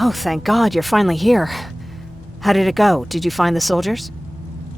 Oh, thank God, you're finally here. How did it go? Did you find the soldiers?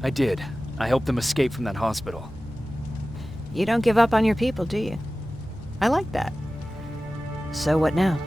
I did. I helped them escape from that hospital. You don't give up on your people, do you? I like that. So what now?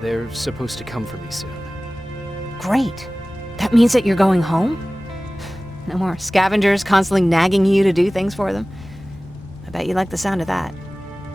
They're supposed to come for me soon. Great. That means that you're going home? No more scavengers constantly nagging you to do things for them? I bet you like the sound of that.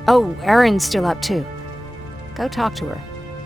Oh, Erin's still up too. Go talk to her.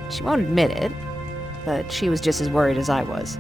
She won't admit it, but she was just as worried as I was.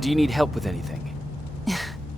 Do you need help with anything?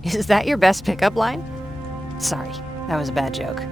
Is that your best pickup line? Sorry, that was a bad joke.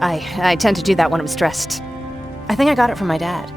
I tend to do that when I'm stressed. I think I got it from my dad.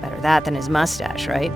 Better that than his mustache, right?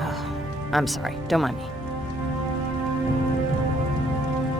Oh, I'm sorry, don't mind me.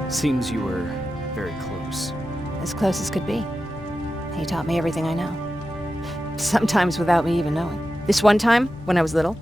Seems you were very close. As close as could be. He taught me everything I know. Sometimes without me even knowing. This one time, when I was little,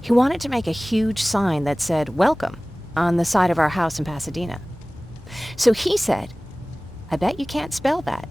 he wanted to make a huge sign that said, "Welcome," on the side of our house in Pasadena. So he said, "I bet you can't spell that."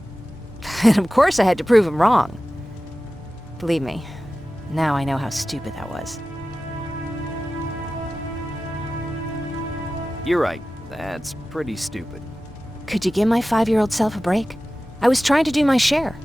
And of course I had to prove him wrong. Believe me, now I know how stupid that was. You're right. That's pretty stupid. Could you give my 5-year-old self a break? I was trying to do my share.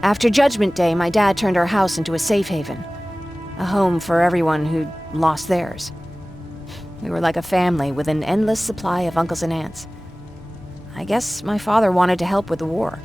After Judgment Day, my dad turned our house into a safe haven. A home for everyone who'd lost theirs. We were like a family with an endless supply of uncles and aunts. I guess my father wanted to help with the war.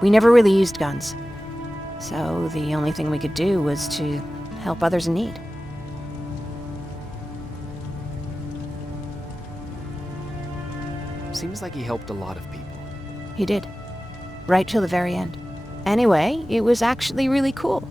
We never really used guns, so the only thing we could do was to help others in need. Seems like he helped a lot of people. He did. Right till the very end. Anyway, it was actually really cool.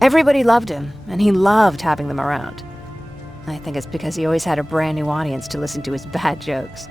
Everybody loved him, and he loved having them around. I think it's because he always had a brand new audience to listen to his bad jokes.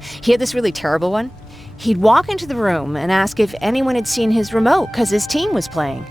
He had this really terrible one. He'd walk into the room and ask if anyone had seen his remote because his team was playing.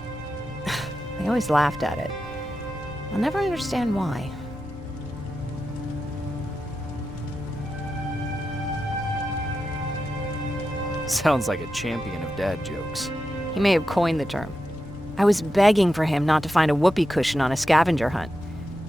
They always laughed at it. I'll never understand why. Sounds like a champion of dad jokes. He may have coined the term. I was begging for him not to find a whoopee cushion on a scavenger hunt.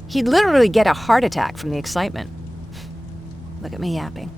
He'd literally get a heart attack from the excitement. Look at me yapping.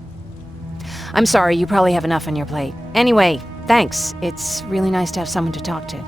I'm sorry, you probably have enough on your plate. Anyway, thanks. It's really nice to have someone to talk to.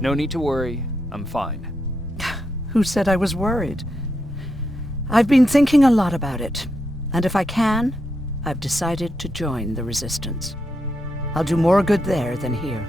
No need to worry. I'm fine. Who said I was worried? I've been thinking a lot about it, and if I can, I've decided to join the Resistance. I'll do more good there than here.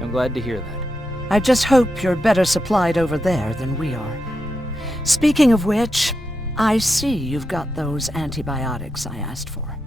I'm glad to hear that. I just hope you're better supplied over there than we are. Speaking of which, I see you've got those antibiotics I asked for.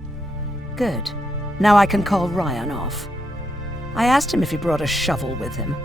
Good. Now I can call Ryan off. I asked him if he brought a shovel with him.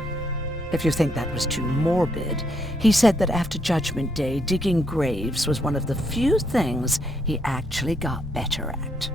If you think that was too morbid, he said that after Judgment Day, digging graves was one of the few things he actually got better at.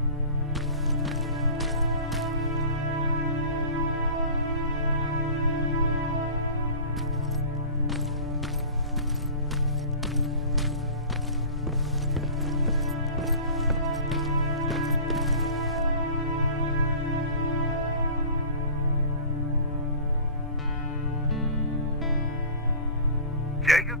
Jacob?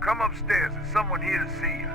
Come upstairs. There's someone here to see you.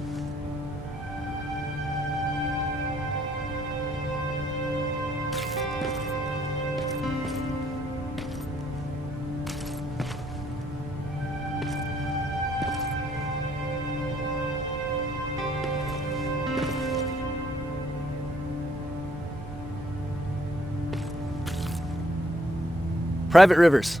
Private Rivers,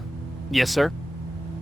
Yes, sir?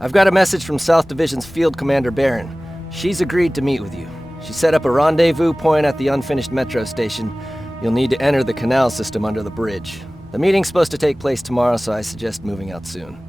I've got a message from South Division's Field Commander Barron. She's agreed to meet with you. She set up a rendezvous point at the unfinished metro station. You'll need to enter the canal system under the bridge. The meeting's supposed to take place tomorrow, so I suggest moving out soon.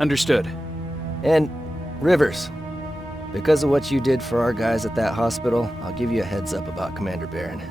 Understood. And, Rivers, because of what you did for our guys at that hospital, I'll give you a heads up about Commander Barron.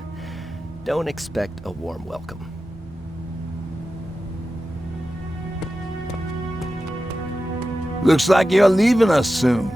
Don't expect a warm welcome. Looks like you're leaving us soon.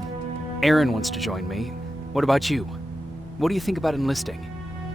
Aaron wants to join me. What about you? What do you think about enlisting?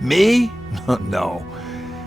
Me? No.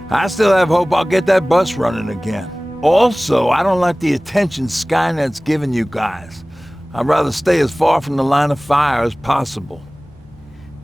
I still have hope I'll get that bus running again. Also, I don't like the attention Skynet's giving you guys. I'd rather stay as far from the line of fire as possible.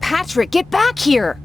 Patrick, get back here!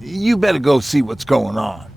You better go see what's going on.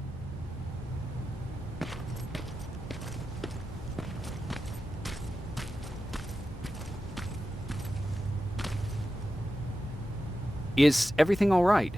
Is everything all right?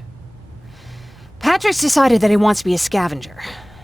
Patrick's decided that he wants to be a scavenger.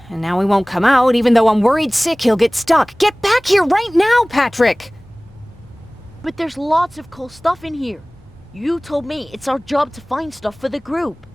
And now he won't come out, even though I'm worried sick he'll get stuck. Get back here right now, Patrick! But there's lots of cool stuff in here. You told me it's our job to find stuff for the group.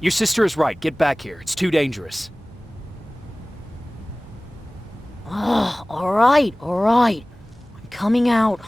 Your sister is right. Get back here. It's too dangerous. Oh, alright. I'm coming out.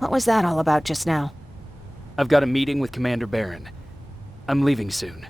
What was that all about just now? I've got a meeting with Commander Barron. I'm leaving soon.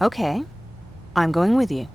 Okay. I'm going with you.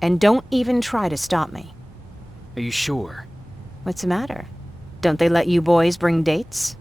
And don't even try to stop me. Are you sure? What's the matter? Don't they let you boys bring dates?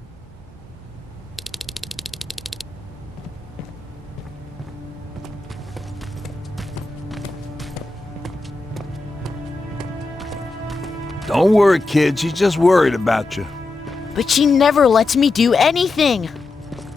Don't worry, kid. She's just worried about you. But she never lets me do anything.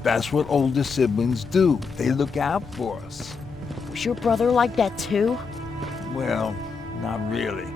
That's what older siblings do. They look out for us. Was your brother like that too? Well, not really.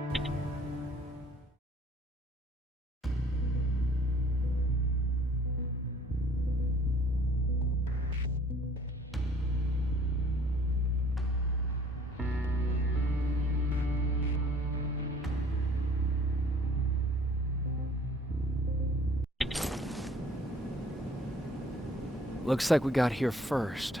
Looks like we got here first.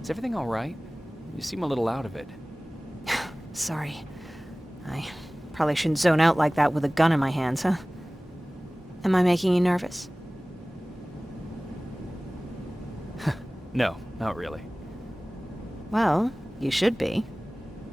Is everything all right? You seem a little out of it. Sorry. I probably shouldn't zone out like that with a gun in my hands, huh? Am I making you nervous? No, not really. Well, you should be.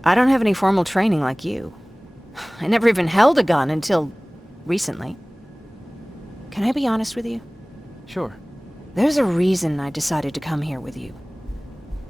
I don't have any formal training like you. I never even held a gun until recently. Can I be honest with you? Sure. There's a reason I decided to come here with you.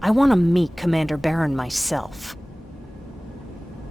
I want to meet Commander Barron myself.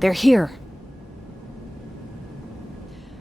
They're here.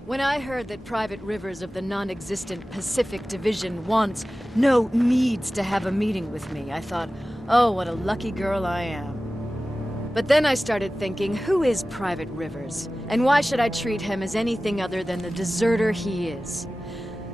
When I heard that Private Rivers of the non-existent Pacific Division wants, no, needs to have a meeting with me, I thought, oh, what a lucky girl I am. But then I started thinking, who is Private Rivers? And why should I treat him as anything other than the deserter he is?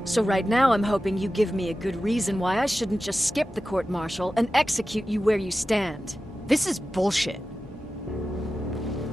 So right now I'm hoping you give me a good reason why I shouldn't just skip the court-martial and execute you where you stand. This is bullshit.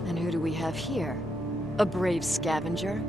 And who do we have here? A brave scavenger?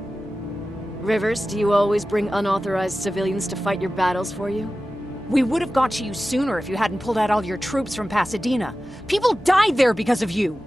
Rivers, do you always bring unauthorized civilians to fight your battles for you? We would have got to you sooner if you hadn't pulled out all your troops from Pasadena. People died there because of you!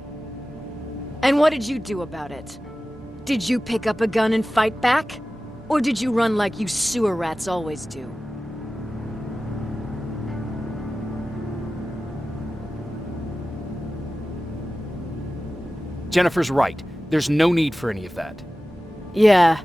And what did you do about it? Did you pick up a gun and fight back? Or did you run like you sewer rats always do? Jennifer's right. There's no need for any of that. Yeah.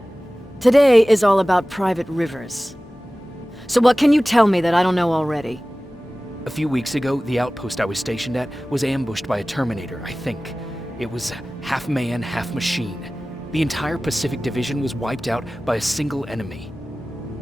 Today is all about Private Rivers. So what can you tell me that I don't know already? A few weeks ago, the outpost I was stationed at was ambushed by a Terminator, I think. It was half man, half machine. The entire Pacific Division was wiped out by a single enemy.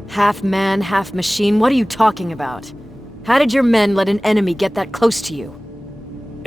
Half man, half machine? What are you talking about? How did your men let an enemy get that close to you?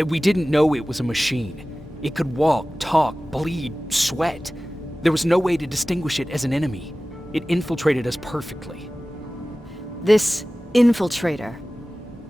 We didn't know it was a machine. It could walk, talk, bleed, sweat. There was no way to distinguish it as an enemy. It infiltrated us perfectly. This infiltrator,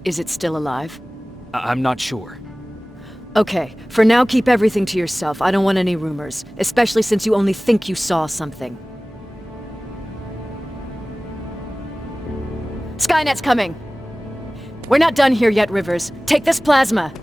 is it still alive? I'm not sure. Okay, for now keep everything to yourself. I don't want any rumors, especially since you only think you saw something. Skynet's coming! We're not done here yet, Rivers. Take this plasma.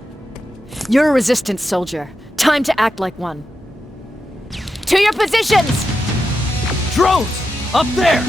You're a resistance soldier. Time to act like one. To your positions! Drones! Up there!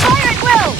Fire at will!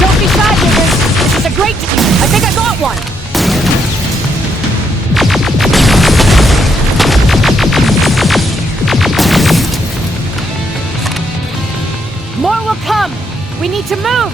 Don't be shy, Rivers. This is a great... I think I got one! More will come! We need to move!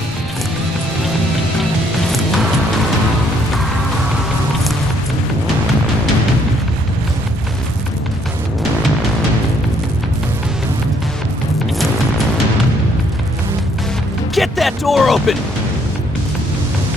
Get that door open!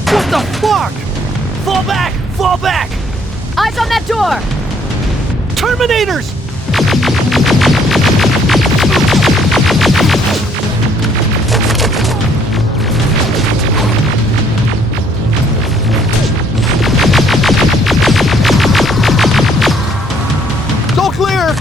What the fuck? Fall back! Fall back! Eyes on that door! Terminators! It's all clear!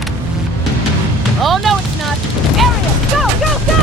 Oh, no, it's not! Area! Go, go, go!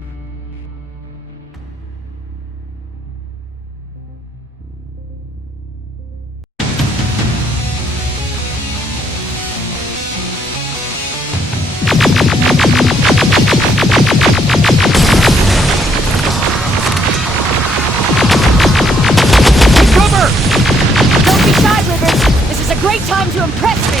Great time to impress me!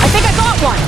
I think I got one!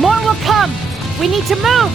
More will come! We need to move!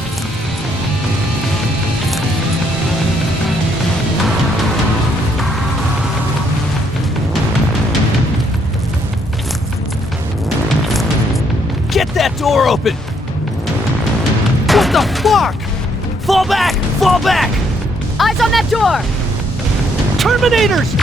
Get that door open! What the fuck? Fall back! Fall back! Eyes on that door! Terminators!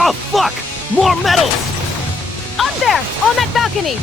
Oh, fuck! More metals! Up there! On that balcony!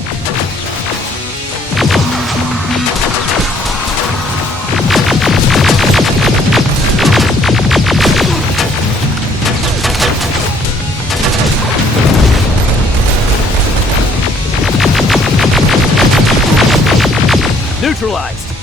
Neutralized!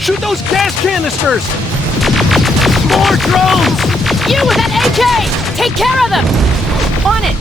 Shoot those gas canisters! More drones! You with that AK! Take care of them! On it!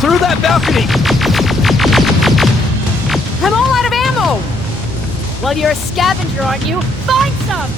Through that balcony! I'm all out of ammo! Well, you're a scavenger, aren't you? Find some!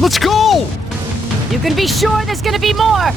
Let's go! You can be sure there's gonna be more!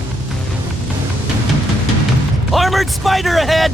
Armored spider ahead!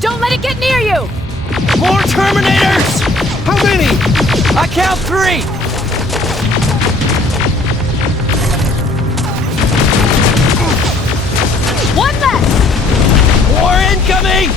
Don't let it get near you! More Terminators! How many? I count 3! One less! More incoming!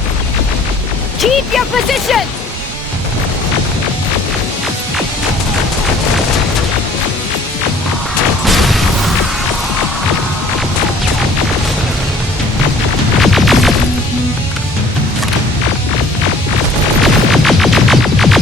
Keep your position!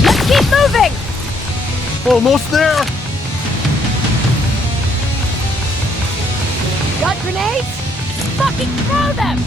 Let's keep moving! Almost there! Got grenades? Fucking throw them!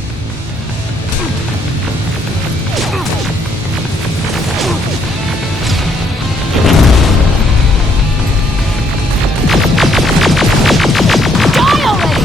Die already!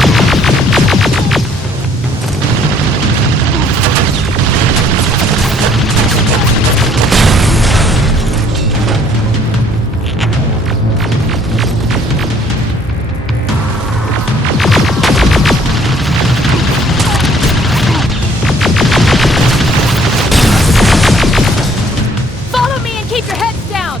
Follow me and keep your heads down!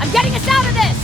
I'm getting us out of this!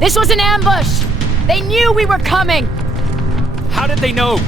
This was an ambush! They knew we were coming! How did they know?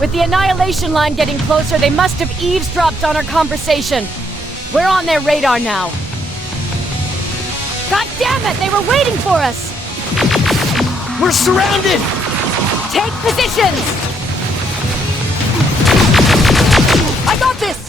With the annihilation line getting closer, they must have eavesdropped on our conversation. We're on their radar now. God damn it! They were waiting for us! We're surrounded! Take positions! I got this!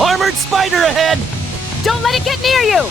Armored spider ahead! Don't let it get near you!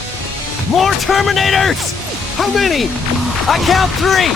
More Terminators! How many? I count 3!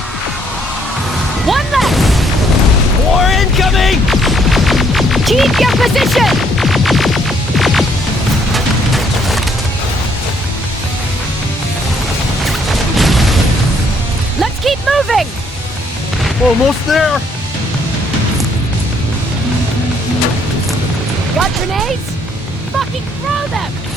One less! More incoming! Keep your position! Let's keep moving! Almost there! Got grenades? Fucking throw them!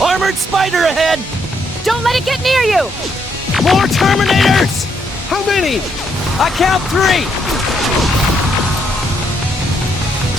Armored spider ahead! Don't let it get near you! More Terminators! How many? I count 3!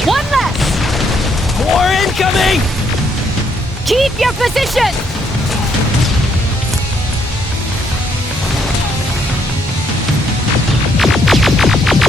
One less! More incoming! Keep your position!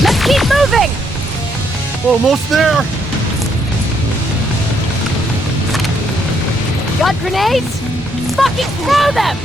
Let's keep moving! Almost there! Got grenades? Fucking throw them!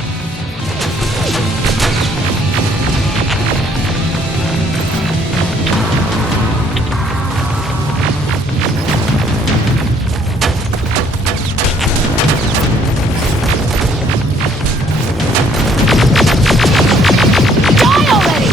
Die already!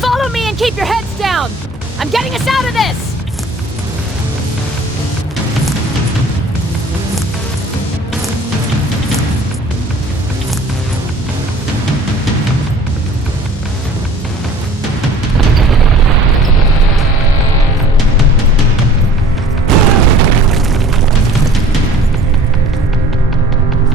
Follow me and keep your heads down! I'm getting us out of this!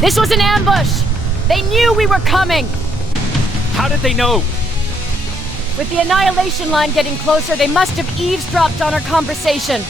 This was an ambush! They knew we were coming! How did they know? With the Annihilation line getting closer, they must have eavesdropped on our conversation.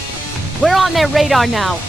We're on their radar now.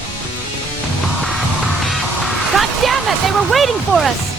God damn it! They were waiting for us!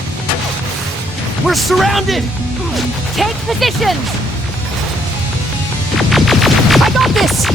We're surrounded! Take positions! I got this!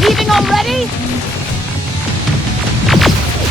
Leaving already?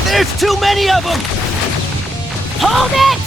There's too many of them! Hold it!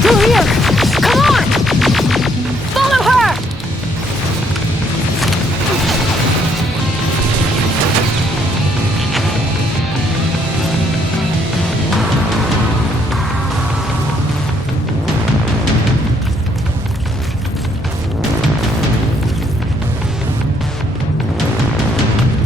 Through here! Come on! Follow her!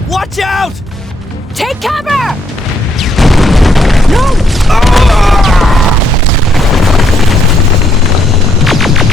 Watch out! Take cover!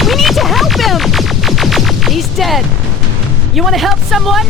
We need to help him! He's dead. You want to help someone?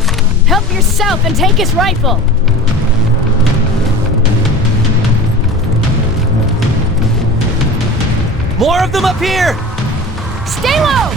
Help yourself and take his rifle. More of them up here! Stay low!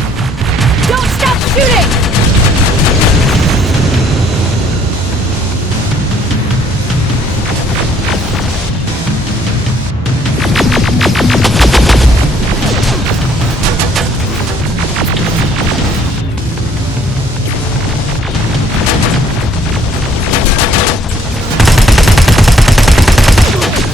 Don't stop shooting!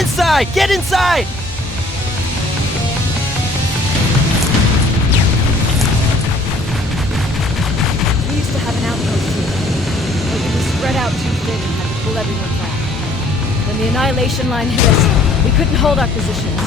inside! Get inside! We used to have an outpost here, but we were spread out too thin and had to pull everyone back. When the Annihilation line hit us, we couldn't hold our positions.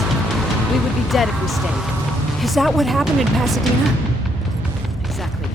We would be dead if we stayed. Is that what happened in Pasadena? Exactly.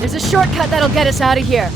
There's a shortcut that'll get us out of here.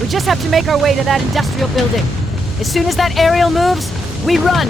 We just have to make our way to that industrial building. As soon as that aerial moves, we run!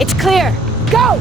It's clear! Go!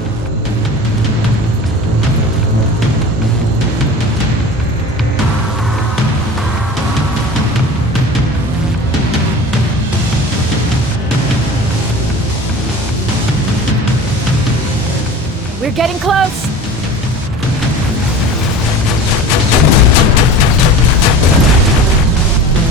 We're getting close!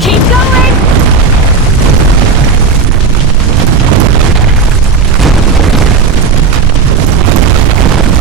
Keep going!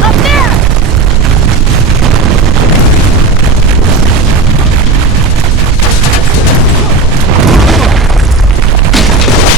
Up there!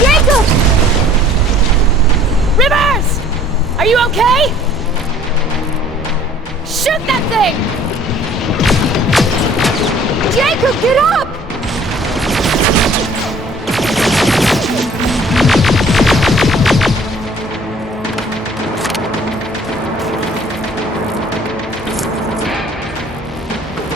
Jacob! Rivers! Are you okay? Shoot that thing! Jacob, get up!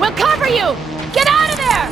We'll cover you! Get out of there!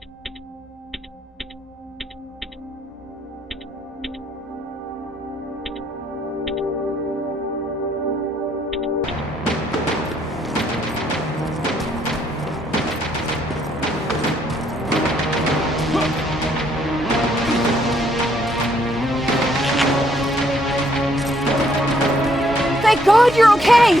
Thank God you're okay!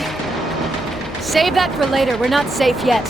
Save that for later. We're not safe yet.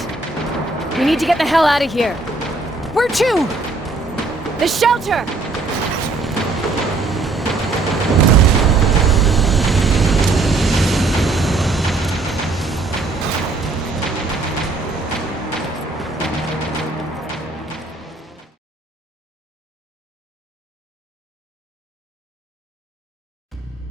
We need to get the hell out of here. Where to? The shelter!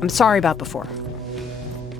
I'm sorry about before.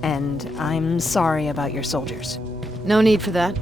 And I'm sorry about your soldiers. No need for that.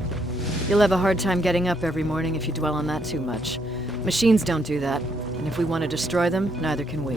You'll have a hard time getting up every morning if you dwell on that too much. Machines don't do that, and if we want to destroy them, neither can we.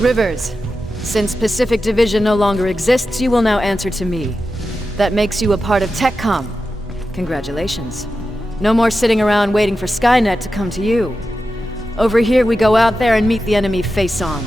Rivers, since Pacific Division no longer exists, you will now answer to me. That makes you a part of TechCom. Congratulations. No more sitting around waiting for Skynet to come to you. Over here, we go out there and meet the enemy face on.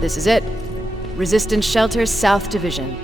This is it. Resistance Shelter, South Division.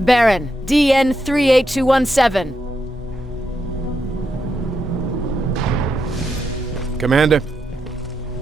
Baron, DN 38217. Commander?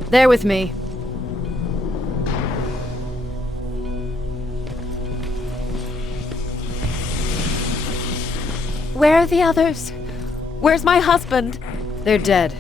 They're with me. Where are the others? Where's my husband? They're dead.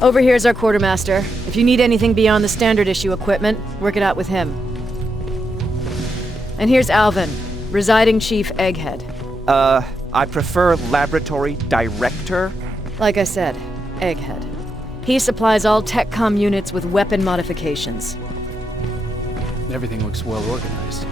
Over here's our quartermaster. If you need anything beyond the standard issue equipment, work it out with him. And here's Alvin, residing chief Egghead. I prefer laboratory director. Like I said, Egghead. He supplies all TechCom units with weapon modifications. Everything looks well organized.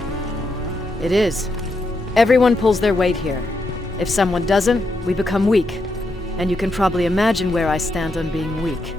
It is. Everyone pulls their weight here. If someone doesn't, we become weak. And you can probably imagine where I stand on being weak.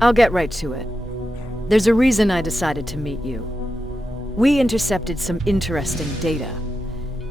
I'll get right to it. There's a reason I decided to meet you. We intercepted some interesting data.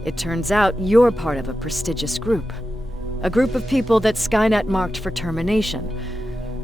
It turns out you're part of a prestigious group. A group of people that Skynet marked for termination.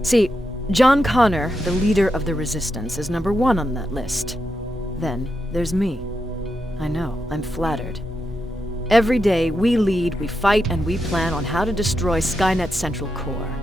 See, John Connor, the leader of the Resistance, is number 1 on that list. Then there's me. I know, I'm flattered. Every day, we lead, we fight, and we plan on how to destroy Skynet's central core.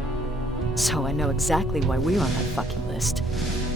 So I know exactly why we're on that fucking list.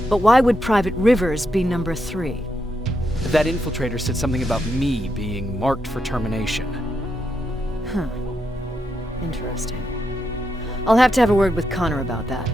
But why would Private Rivers be number 3? That infiltrator said something about me being marked for termination. Huh. Interesting. I'll have to have a word with Connor about that.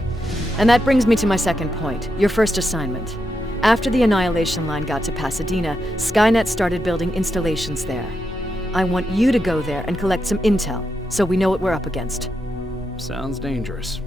And that brings me to my second point, your first assignment. After the Annihilation Line got to Pasadena, Skynet started building installations there. I want you to go there and collect some intel, so we know what we're up against. Sounds dangerous.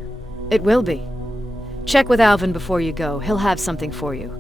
It will be. Check with Alvin before you go. He'll have something for you.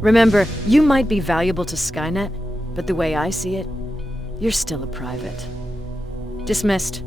Remember, you might be valuable to Skynet, but the way I see it, you're still a private. Dismissed.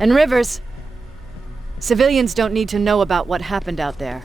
And Rivers, civilians don't need to know about what happened out there.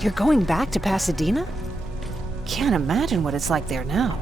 You're going back to Pasadena? Can't imagine what it's like there now.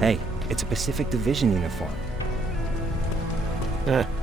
Hey, it's a Pacific Division uniform.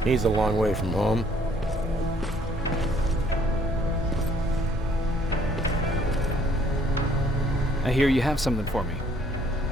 He's a long way from home. I hear you have something for me.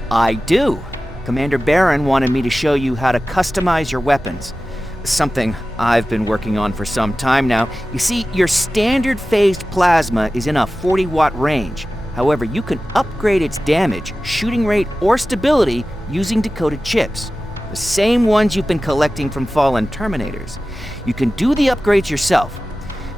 I do. Commander Barron wanted me to show you how to customize your weapons. Something I've been working on for some time now. You see, your standard phased plasma is in a 40-watt range. However, you can upgrade its damage, shooting rate, or stability using decoded chips. The same ones you've been collecting from fallen Terminators. You can do the upgrades yourself.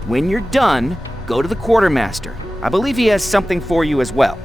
When you're done, go to the quartermaster. I believe he has something for you as well.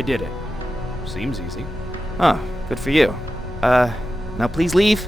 I did it. Seems easy. Huh, good for you. Now please leave.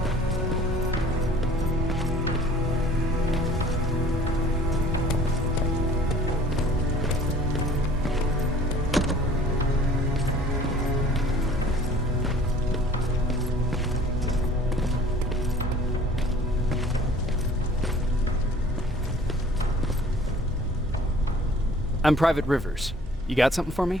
I'm Private Rivers. You got something for me?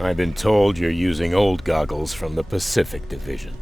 I've been told you're using old goggles from the Pacific Division.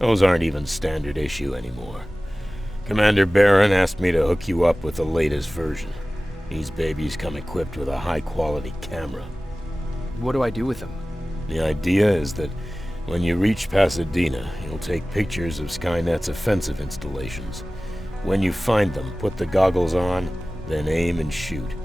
Those aren't even standard issue anymore. Commander Barron asked me to hook you up with the latest version. These babies come equipped with a high-quality camera. What do I do with them? The idea is that when you reach Pasadena, you'll take pictures of Skynet's offensive installations. When you find them, put the goggles on, then aim and shoot.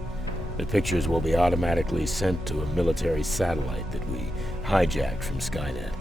The pictures will be automatically sent to a military satellite that we hijacked from Skynet.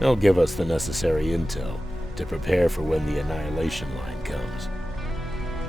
They'll give us the necessary intel to prepare for when the annihilation line comes.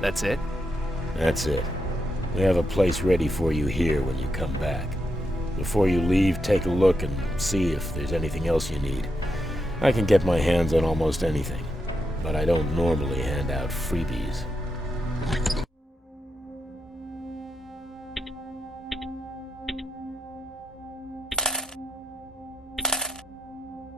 That's it? That's it. We have a place ready for you here when you come back. Before you leave, take a look and see if there's anything else you need. I can get my hands on almost anything, but I don't normally hand out freebies.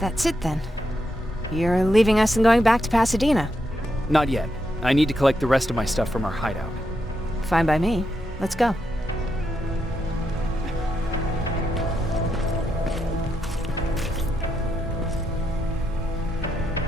That's it then. You're leaving us and going back to Pasadena. Not yet. I need to collect the rest of my stuff from our hideout. Fine by me. Let's go.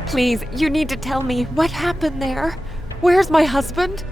Please, you need to tell me what happened there. Where's my husband?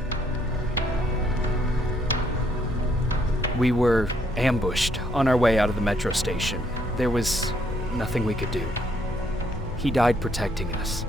We were ambushed on our way out of the metro station. There was nothing we could do. He died protecting us.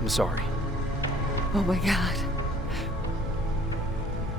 I'm sorry. Oh my god.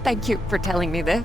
Thank you for telling me this.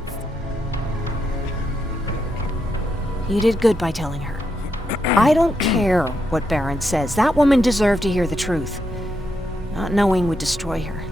You did good by telling her. I don't care what Barron says. That woman deserved to hear the truth. Not knowing would destroy her.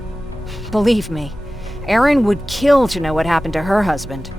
Believe me, Erin would kill to know what happened to her husband.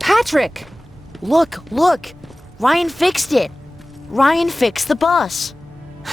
Patrick! Look! Ryan fixed it! Ryan fixed the bus!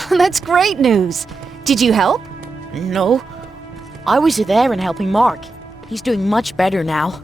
That's great news. Did you help? No. I was there and helping Mark. He's doing much better now.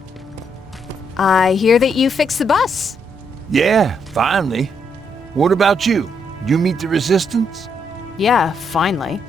I hear that you fixed the bus. Yeah, finally. What about you? You meet the resistance? Yeah, finally.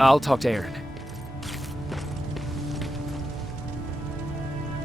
I'll talk to Aaron.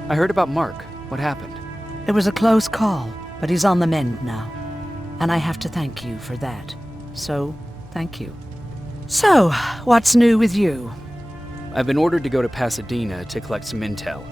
I heard about Mark. What happened? It was a close call, but he's on the mend now. And I have to thank you for that. So, thank you. So, what's new with you? I've been ordered to go to Pasadena to collect some intel.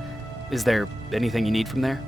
Is there anything you need from there?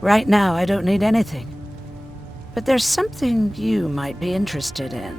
Right now, I don't need anything. But there's something you might be interested in.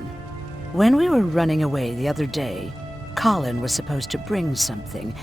When we were running away the other day, Colin was supposed to bring something.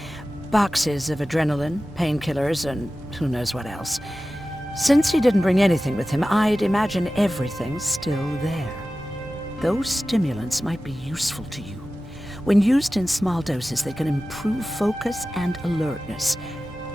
Boxes of adrenaline, painkillers, and who knows what else. Since he didn't bring anything with him, I'd imagine everything's still there. Those stimulants might be useful to you. When used in small doses, they can improve focus and alertness.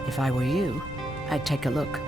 If I were you, I'd take a look.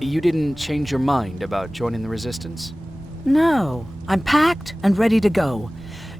You didn't change your mind about joining the Resistance? No, I'm packed and ready to go.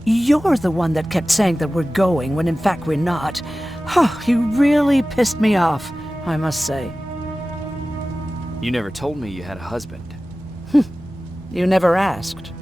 You're the one that kept saying that we're going when in fact we're not. Oh, you really pissed me off, I must say. You never told me you had a husband. You never asked.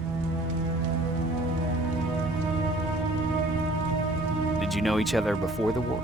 Did you know each other before the war?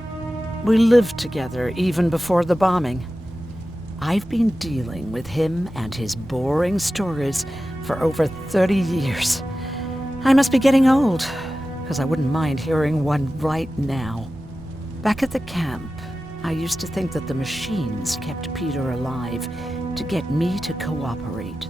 We lived together even before the bombing. I've been dealing with him and his boring stories for over 30 years. I must be getting old, because I wouldn't mind hearing one right now. Back at the camp, I used to think that the machines kept Peter alive to get me to cooperate.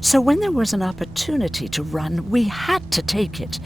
So when there was an opportunity to run, we had to take it.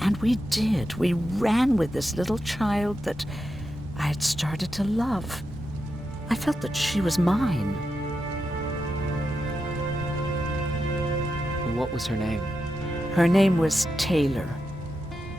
And we did. We ran with this little child that I had started to love. I felt that she was mine. What was her name? Her name was Taylor.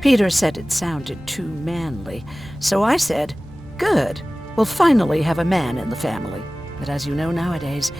Peter said it sounded too manly, so I said, good, we'll finally have a man in the family. But as you know nowadays,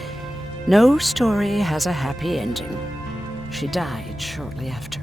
no story has a happy ending. She died shortly after.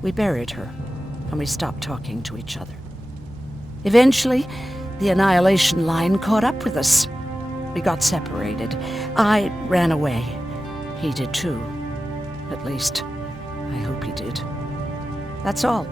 We buried her, and we stopped talking to each other. Eventually, the Annihilation Line caught up with us. We got separated. I ran away. He did too. At least, I hope he did. That's all.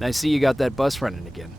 I see you got that bus running again.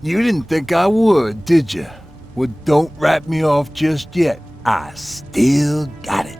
You didn't think I would, did you? Well, don't wrap me off just yet. I still got it.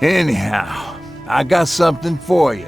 Anyhow, I got something for you.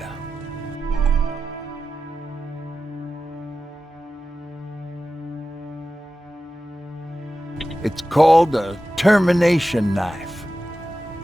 It's called a termination knife.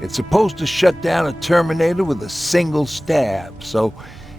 It's supposed to shut down a Terminator with a single stab, so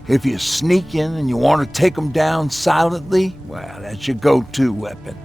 if you're sneaking and you want to take them down silently, well, that's your go-to weapon.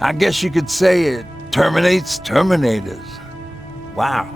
I guess you could say it terminates Terminators. Wow,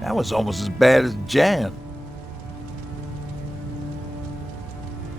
that was almost as bad as Jan.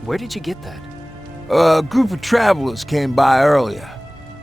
Where did you get that? A group of travelers came by earlier.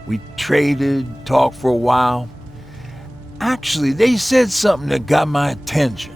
We traded, talked for a while. Actually, they said something that got my attention.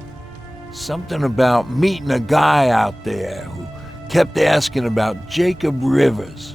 Something about meeting a guy out there who kept asking about Jacob Rivers.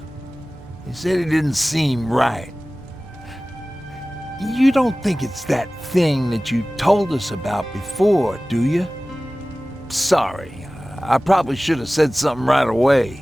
He said he didn't seem right. You don't think it's that thing that you told us about before, do you? Sorry, I probably should have said something right away.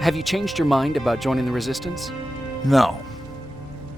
Have you changed your mind about joining the Resistance? No.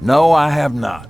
No, I have not.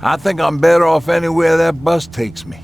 I think I'm better off anywhere that bus takes me.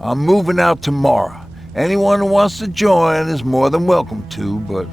I'm moving out tomorrow. Anyone who wants to join is more than welcome to, but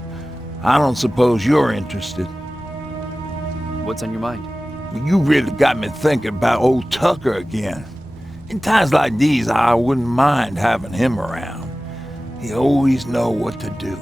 I don't suppose you're interested. What's on your mind? You really got me thinking about old Tucker again. In times like these, I wouldn't mind having him around. He always know what to do.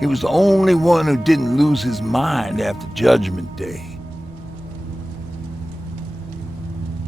He was the only one who didn't lose his mind after Judgment Day.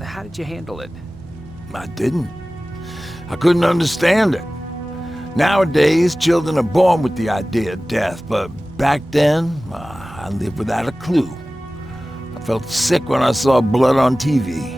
How did you handle it? I didn't. I couldn't understand it. Nowadays, children are born with the idea of death, but back then, I lived without a clue. I felt sick when I saw blood on TV.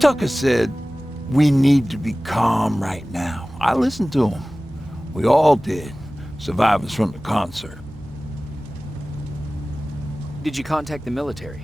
Tucker said, we need to be calm right now. I listened to him. We all did, survivors from the concert. Did you contact the military?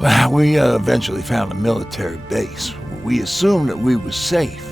Well, we eventually found a military base. We assumed that we were safe.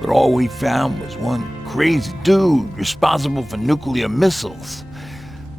But all we found was one crazy dude responsible for nuclear missiles.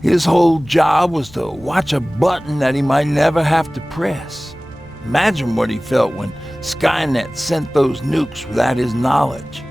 His whole job was to watch a button that he might never have to press. Imagine what he felt when Skynet sent those nukes without his knowledge.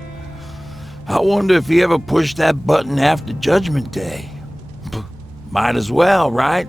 I wonder if he ever pushed that button after Judgment Day. Might as well, right?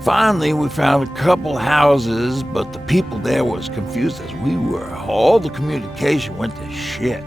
Finally, we found a couple houses, but the people there were as confused as we were. All the communication went to shit.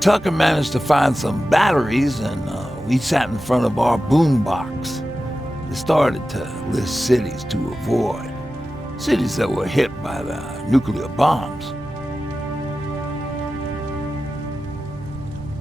Tucker managed to find some batteries, and we sat in front of our boombox. They started to list cities to avoid. Cities that were hit by the nuclear bombs.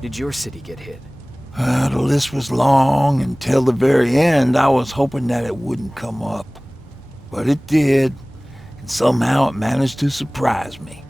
Did your city get hit? The list was long. Until the very end, I was hoping that it wouldn't come up. But it did, and somehow it managed to surprise me.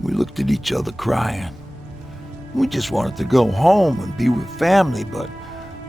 We looked at each other crying. We just wanted to go home and be with family, but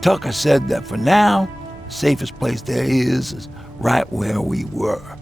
Tucker said that for now, the safest place there is right where we were.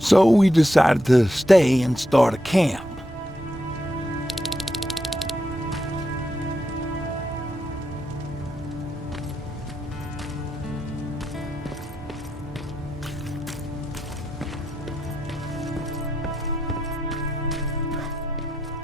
So we decided to stay and start a camp.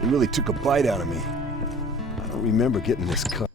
It really took a bite out of me. I don't remember getting this cut.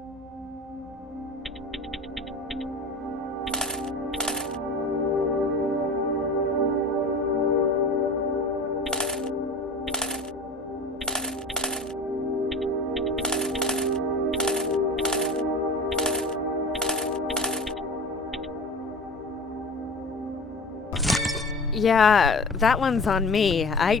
Yeah, that one's on me. I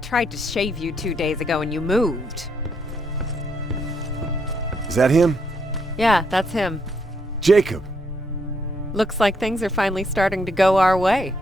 tried to shave you 2 days ago and you moved. Is that him? Yeah, that's him. Jacob! Looks like things are finally starting to go our way.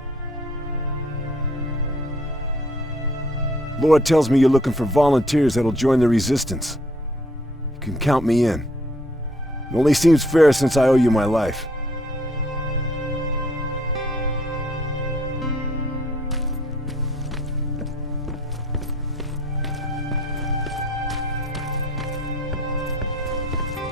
Lord tells me you're looking for volunteers that'll join the resistance. You can count me in. It only seems fair since I owe you my life.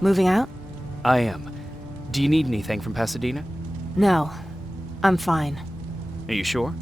Moving out? I am. Do you need anything from Pasadena? No. I'm fine. Are you sure?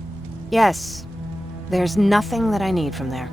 Yes. There's nothing that I need from there.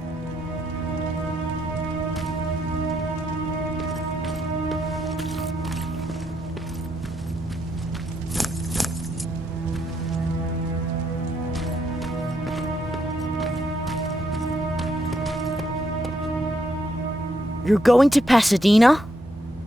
You're going to Pasadena?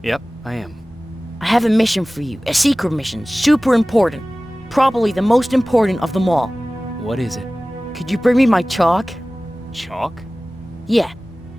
Yep, I am. I have a mission for you. A secret mission. Super important. Probably the most important of them all. What is it? Could you bring me my chalk? Chalk? Yeah.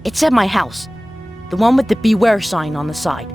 It's at my house. The one with the beware sign on the side.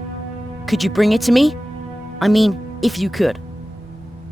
Could you bring it to me? I mean, if you could.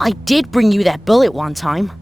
I did bring you that bullet one time.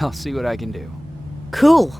I'll see what I can do. Cool.